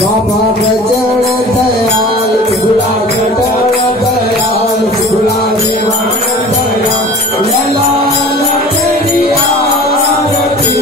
बाबा बजन दयाल झूला कटन दयाल झूला निवान दयाल लाल तेरी आरती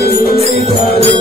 करो।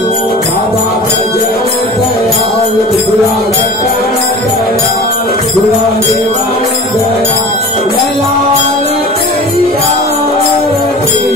बाबा बजन दयाल झूला कटन दयाल झूला निवान दयाल लाल तेरी आरती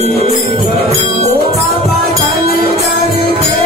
करो। ओ बाबा चल करके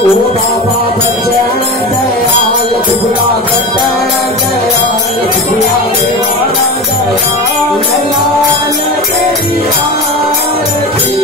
ओ बाबा बचन दयाल झूला कटन दयाल झूला निवान दयाल लाल तेरी आरती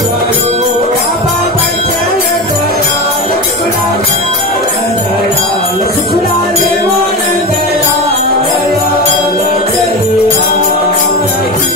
करो। बाबा बचन दयाल झूला कटन दयाल झूला निवान दयाल लाल तेरी आरती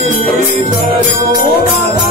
करो। ओ बाबा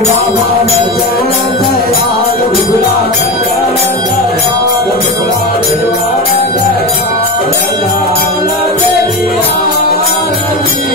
बाबा बचन दयाल झूला कटन दयाल झूला निवान दयाल लाल तेरी आरती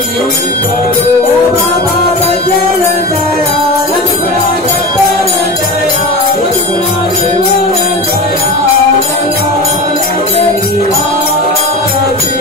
करो। बाबा बचन दयाल झूला कटन दयाल झूला निवान दयाल लाल तेरी आरती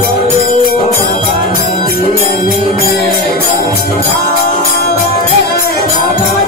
करो। बाबा नंदी में ओ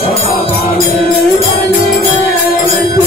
बाबा बचन दयाल झूला कटन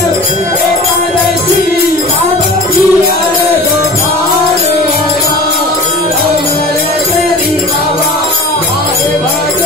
दयाल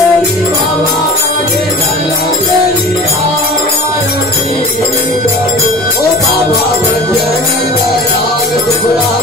झूला निवान दयाल लाल तेरी आरती करो। बाबा बचन दयाल झूला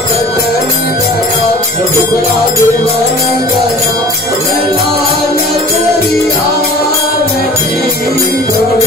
कटन दयाल झूला निवान दयाल लाल तेरी आरती करो।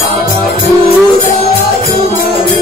बाबा पूजा तुम्हारी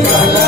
मन